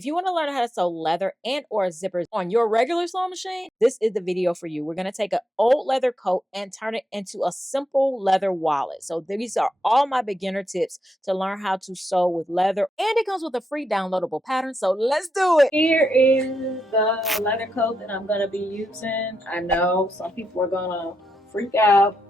If you want to learn how to sew leather and or zippers on your regular sewing machine, this is the video for you. We're going to take an old leather coat and turn it into a simple leather wallet. So these are all my beginner tips to learn how to sew with leather, and it comes with a free downloadable pattern. So let's do it. Here is the leather coat that I'm going to be using. I know some people are going to freak out,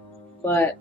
but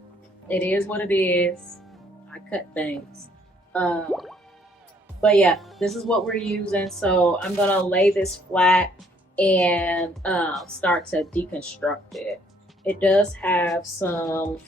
it is what it is. I cut things. But yeah, this is what we're using. So I'm gonna lay this flat and start to deconstruct it. It does have some,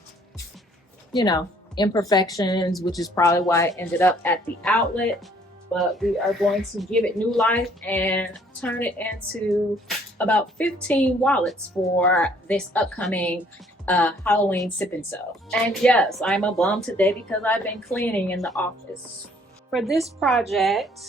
imperfections, which is probably why it ended up at the outlet. But we are going to give it new life and turn it into about 15 wallets for this upcoming Halloween sip and sew. And yes, I'm a bum today because I've been cleaning in the office. For this project,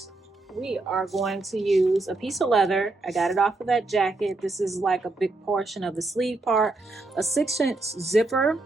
we are going to use a piece of leather. I got it off of that jacket. This is like a big portion of the sleeve part. A 6-inch zipper.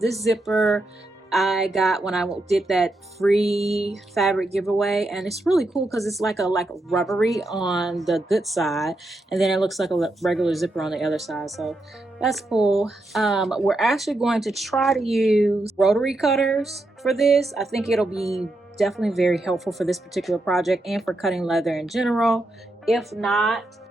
This zipper I got when I did that free fabric giveaway, and it's really cool because it's like a rubbery on the good side, and then it looks like a regular zipper on the other side. So that's cool. We're actually going to try to use rotary cutters for this. I think it'll be definitely very helpful for this particular project and for cutting leather in general. If not,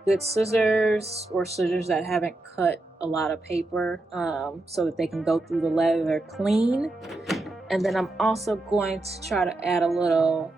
good scissors or scissors that haven't cut a lot of paper, so that they can go through the leather clean. And then I'm also going to try to add a little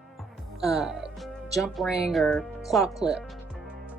jump ring or claw clip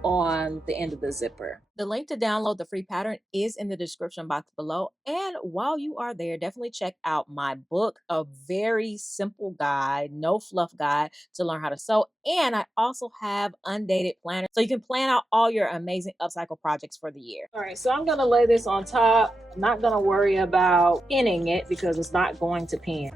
on the end of the zipper. The link to download the free pattern is in the description box below. And while you are there, definitely check out my book, a very simple guide, no fluff guide to learn how to sew. And I also have undated planners, so you can plan out all your amazing upcycle projects for the year. All right, so I'm gonna lay this on top. I'm not gonna worry about pinning it because it's not going to pin.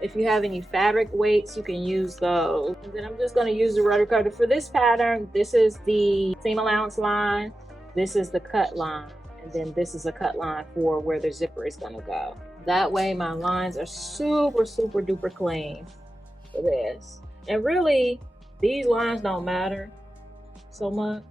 If you have any fabric weights, you can use those. And then I'm just going to use the rotary cutter for this pattern. This is the seam allowance line. This is the cut line. And then this is a cut line for where the zipper is going to go. That way my lines are super, super duper clean for this. And really, these lines don't matter so much,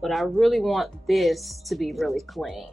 but I really want this to be really clean.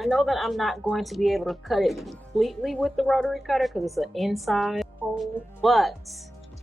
I know that I'm not going to be able to cut it completely with the rotary cutter because it's an inside hole, but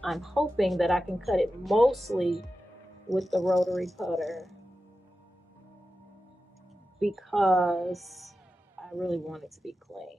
I'm hoping that I can cut it mostly with the rotary cutter because I really want it to be clean.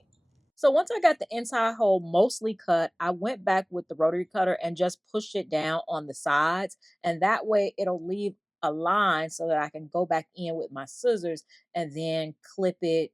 So once I got the inside hole mostly cut, I went back with the rotary cutter and just pushed it down on the sides, and that way it'll leave a line so that I can go back in with my scissors and then clip it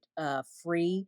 free.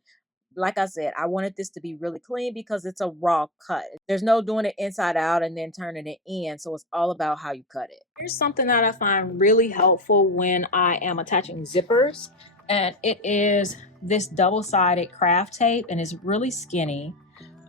Like I said, I wanted this to be really clean because it's a raw cut. There's no doing it inside out and then turning it in, so it's all about how you cut it. Here's something that I find really helpful when I am attaching zippers, and it is this double-sided craft tape, and it's really skinny.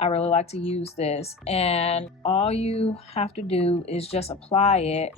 I really like to use this, and all you have to do is just apply it.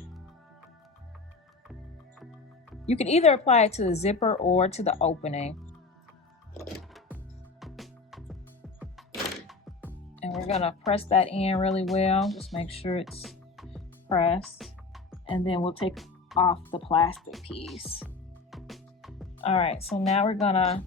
You can either apply it to the zipper or to the opening. And we're gonna press that in really well. Just make sure it's pressed. And then we'll take off the plastic piece. All right, so now we're gonna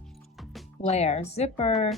lay our zipper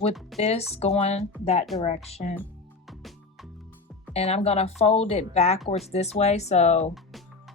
with this going that direction. And I'm gonna fold it backwards this way, so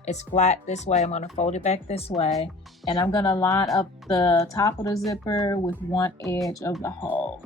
it's flat this way. I'm going to fold it back this way, and I'm going to line up the top of the zipper with one edge of the hole.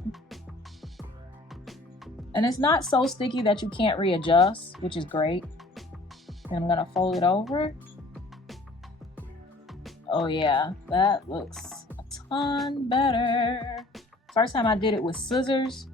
And it's not so sticky that you can't readjust, which is great. And I'm going to fold it over. Oh yeah, that looks a ton better. First time I did it with scissors,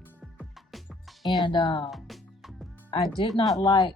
and I did not like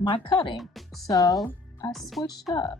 my cutting, so I switched up,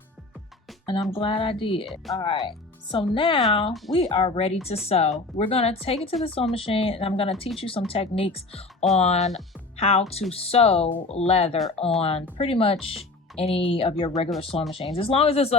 and I'm glad I did. All right, so now we are ready to sew. We're gonna take it to the sewing machine, and I'm gonna teach you some techniques on how to sew leather on pretty much any of your regular sewing machines. As long as it's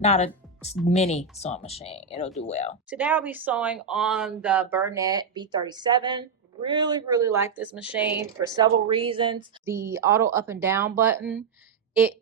not a mini sewing machine, it'll do well. Today I'll be sewing on the Bernette B37. really like this machine for several reasons. The auto up and down button, it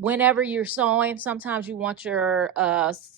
whenever you're sewing, sometimes you want your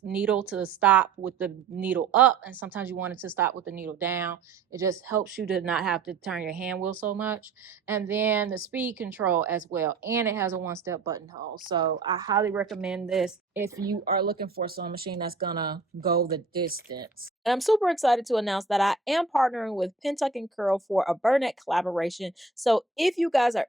needle to stop with the needle up, and sometimes you want it to stop with the needle down. It just helps you to not have to turn your hand wheel so much. And then the speed control as well, and it has a one-step buttonhole. So I highly recommend this if you are looking for a sewing machine that's gonna go the distance. And I'm super excited to announce that I am partnering with Pentuck and Curl for a Bernette collaboration. So if you guys are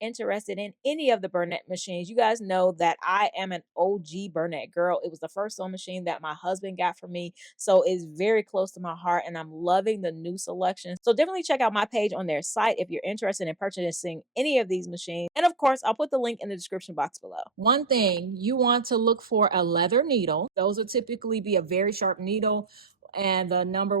interested in any of the Bernette machines, you guys know that I am an OG Bernette girl. It was the first sewing machine that my husband got for me. So it's very close to my heart, and I'm loving the new selection. So definitely check out my page on their site if you're interested in purchasing any of these machines. And of course, I'll put the link in the description box below. One thing, you want to look for a leather needle. Those will typically be a very sharp needle, and the number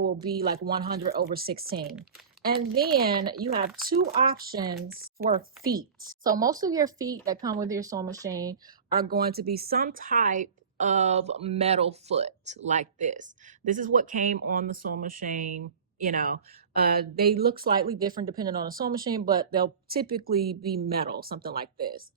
will be like 100/16. And then you have two options for feet. So most of your feet that come with your sewing machine are going to be some type of metal foot like this. This is what came on the sewing machine. You know, they look slightly different depending on the sewing machine, but they'll typically be metal, something like this.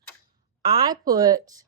I put,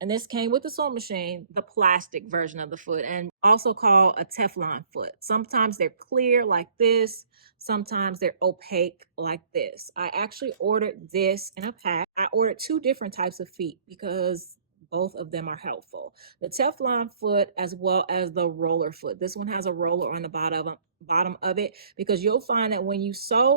and this came with the sewing machine, the plastic version of the foot, and also called a Teflon foot. Sometimes they're clear like this. Sometimes they're opaque like this. I actually ordered this in a pack. I ordered two different types of feet because both of them are helpful. The Teflon foot as well as the roller foot. This one has a roller on the bottom of it, because you'll find that when you sew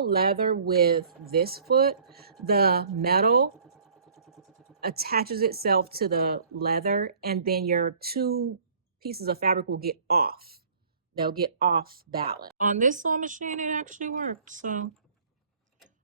leather with this foot, the metal attaches itself to the leather, and then your two pieces of fabric will get off. They'll get off balance. On this sewing machine, it actually works. So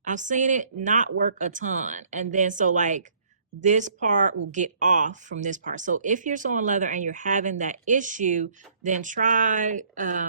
I've seen it not work a ton. And then so like this part will get off from this part. So if you're sewing leather and you're having that issue, then try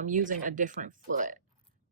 using a different foot.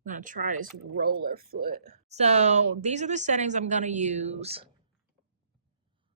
I'm gonna try this roller foot. So these are the settings I'm gonna use.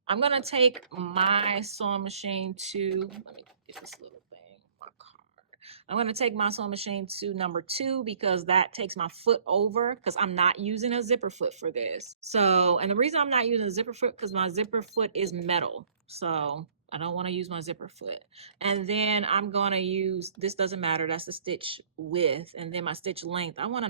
I'm gonna take my sewing machine to, let me get this little thing, my card. I'm gonna take my sewing machine to number 2 because that takes my foot over, because I'm not using a zipper foot for this. So, and the reason I'm not using a zipper foot because my zipper foot is metal. So I don't want to use my zipper foot. And then I'm gonna use, this doesn't matter, that's the stitch width. And then my stitch length, I want a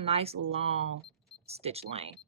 nice long stitch length.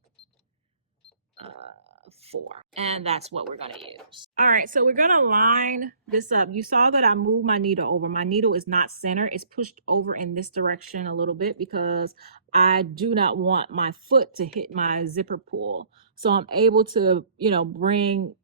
4, and that's what we're going to use. All right, so we're going to line this up. You saw that I moved my needle over. My needle is not center, it's pushed over in this direction a little bit because I do not want my foot to hit my zipper pull. So I'm able to, you know, bring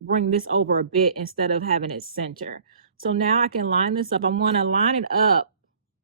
this over a bit instead of having it center. So now I can line this up. I'm going to line it up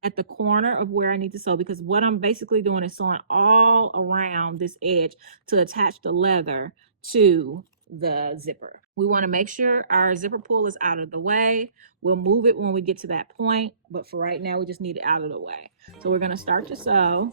at the corner of where I need to sew, because what I'm basically doing is sewing all around this edge to attach the leather to the zipper. We want to make sure our zipper pull is out of the way. We'll move it when we get to that point, but for right now we just need it out of the way. So we're going to start to sew.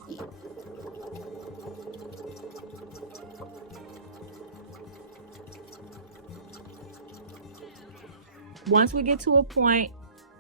Once we get to a point,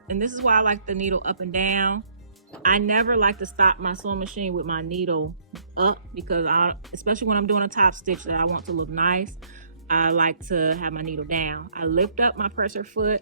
and this is why I like the needle up and down, I never like to stop my sewing machine with my needle up, because especially when I'm doing a top stitch that I want to look nice, I like to have my needle down. I lift up my presser foot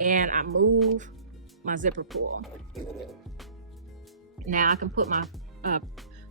and I move my zipper pull. Now I can put my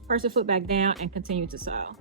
presser foot back down and continue to sew.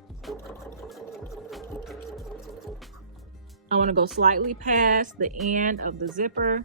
I want to go slightly past the end of the zipper,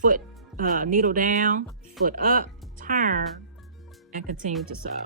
foot needle down, foot up, turn, and continue to sew.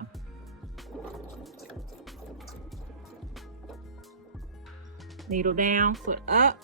Needle down, foot up.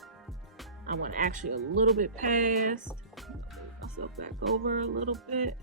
I want actually a little bit past. Myself back over a little bit.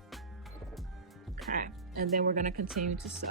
Okay, and then we're going to continue to sew.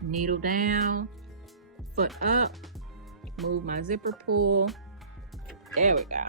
Needle down, foot up, move my zipper pull. There we go.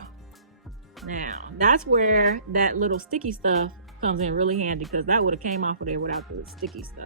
Now that's where that little sticky stuff comes in really handy, because that would have came off of there without the sticky stuff.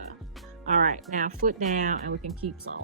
All right, now foot down and we can keep sewing.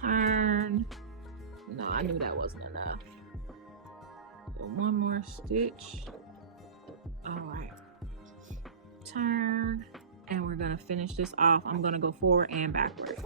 Turn, No, I knew that wasn't enough. So one more stitch. All right. Turn, and we're gonna finish this off. I'm gonna go forward and backward.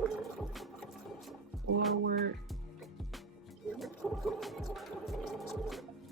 Forward,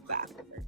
backward.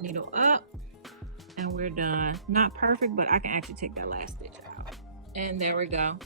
Needle up, and we're done. Not perfect, but I can actually take that last stitch out. And there we go.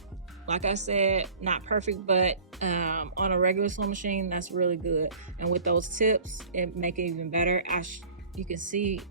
Like I said, not perfect, but on a regular sewing machine, that's really good. And with those tips, it make it even better. You can see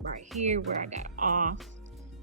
right here where I got off.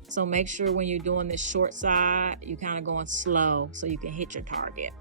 So make sure when you're doing this short side, you kind of going slow so you can hit your target.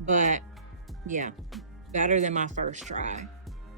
But yeah, better than my first try.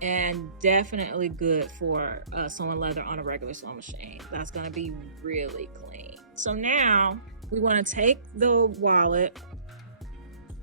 And definitely good for sewing leather on a regular sewing machine. That's gonna be really clean. So now we wanna take the wallet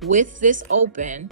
with this open,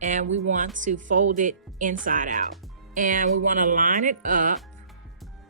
and we want to fold it inside out. And we wanna line it up.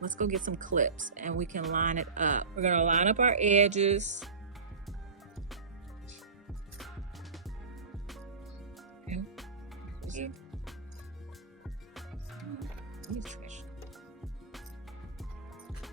Let's go get some clips and we can line it up. We're gonna line up our edges. Okay.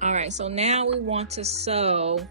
All right, so now we want to sew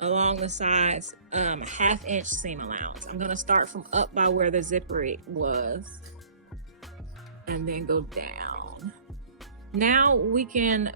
along the sides, 1/2 inch seam allowance. I'm gonna start from up by where the zipper was and then go down. Now we can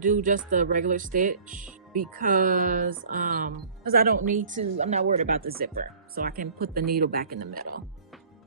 do just the regular stitch because I don't need to, I'm not worried about the zipper. So I can put the needle back in the middle.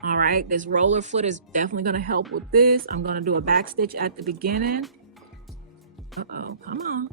All right, this roller foot is definitely gonna help with this. I'm gonna do a back stitch at the beginning. Uh-oh, come on.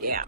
Yeah.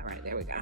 All right, there we go.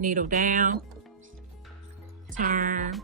Needle down, turn,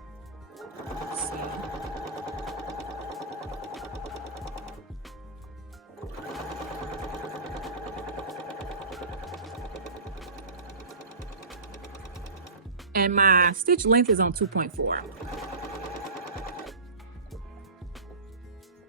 see. And my stitch length is on 2.4.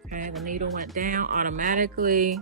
Okay, the needle went down automatically.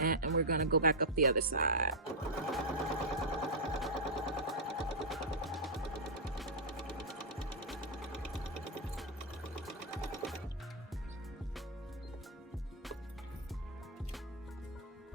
And we're gonna go back up the other side.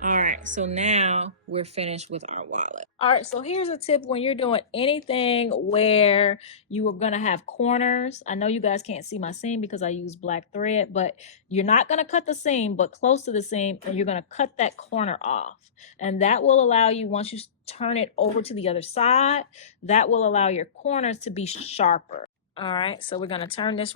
All right, so now we're finished with our wallet. All right, so here's a tip when you're doing anything where you are gonna have corners. I know you guys can't see my seam because I use black thread, but you're not gonna cut the seam, but close to the seam, and you're gonna cut that corner off. And that will allow you, once you turn it over to the other side, that will allow your corners to be sharper. All right, so we're gonna turn this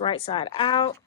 right side out.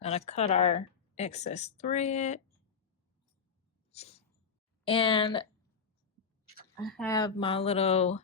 Gonna cut our excess thread. And I have my little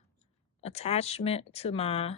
attachment to my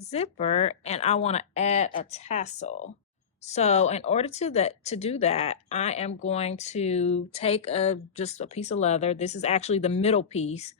zipper, and I want to add a tassel. So in order to do that, I am going to take just a piece of leather. This is actually the middle piece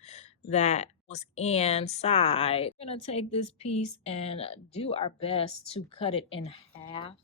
that was inside. We're gonna take this piece and do our best to cut it in half.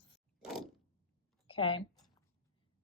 Okay.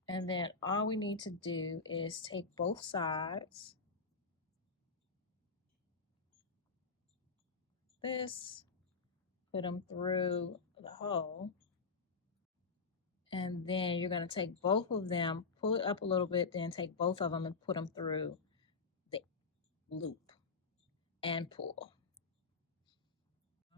And then all we need to do is take both sides. This, put them through the hole. And then you're going to take both of them, pull it up a little bit, then take both of them and put them through the loop and pull.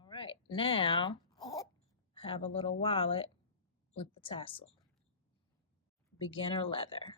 All right, now have a little wallet with the tassel. Beginner leather.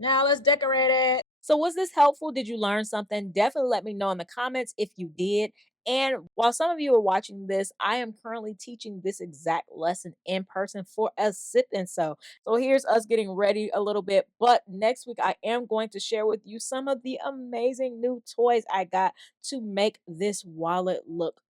Now let's decorate it. So was this helpful? Did you learn something? Definitely let me know in the comments if you did. And while some of you are watching this, I am currently teaching this exact lesson in person for a sip and sew. So here's us getting ready a little bit. But next week, I am going to share with you some of the amazing new toys I got to make this wallet look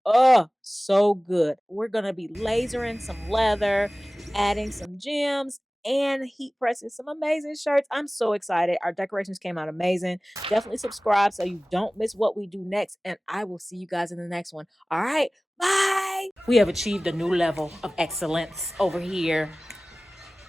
so good. We're going to be lasering some leather, adding some gems, and heat pressing some amazing shirts. I'm so excited. Our decorations came out amazing. Definitely subscribe so you don't miss what we do next. And I will see you guys in the next one. All right. Bye. We have achieved a new level of excellence over here.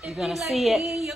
You're going to see it.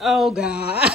Oh, God.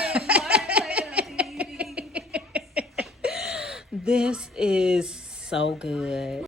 This is so good.